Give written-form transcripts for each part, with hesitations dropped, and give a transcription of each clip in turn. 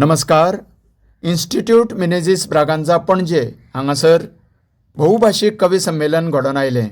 नमस्कार. इन्स्टिट्यूट मिनेझीस ब्रागांजा पणजे हांगासर भौभाषिक कवी संमेलन घडोवन आयलें.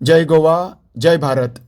जय गोवा, जय भारत.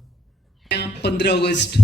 15 ऑगस्ट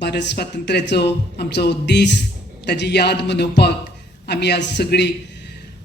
भारत स्वातंत्र्याचो आमचो दीस, ताची याद मनोवपाक आमी आज सगळीं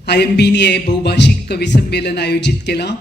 IMBन हे बहुभाषिक कवी संमेलन आयोजित केलां.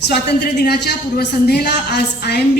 स्वातंत्र्य दिनाच्या पूर्वसंध्येला आज IMB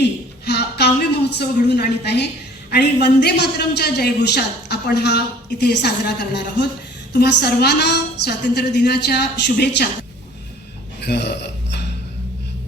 हा काव्य महोत्सव घडवून आणत आहे आणि वंदे मातरमच्या जयघोषात आपण हा इथे साजरा करणार आहोत. तुम्हा सर्वांना स्वातंत्र्य दिनाच्या शुभेच्छा.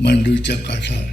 मांडवीच्या काठार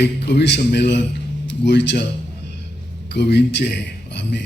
एक कवी संमेलन गोंयच्या कवींचे आमी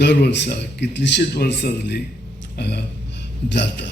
दर वर्सा कितलीशींच वर्सां जालीं हांगा जाता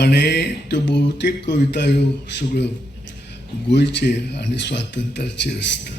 आनी त्यो भोवतेक कवितायो सगळ्यो गोंयचेर आनी स्वातंत्र्याचेर आसता.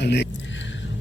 आनी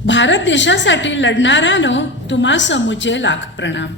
भारत देशासाठी लढणाऱ्यानो तुम्हा समुचे लाख प्रणाम.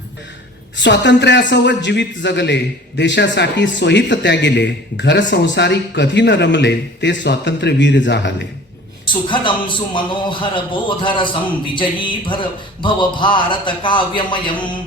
स्वातंत्र्यासोबत जीवित जगले, देशासाठी स्वहित त्यागिले, घर संसारी कधी न रमले, ते स्वातंत्र्यवीर जाहले. सुखदं सुमनोहर बोधरसं विजयी भव भारत काव्यमयम्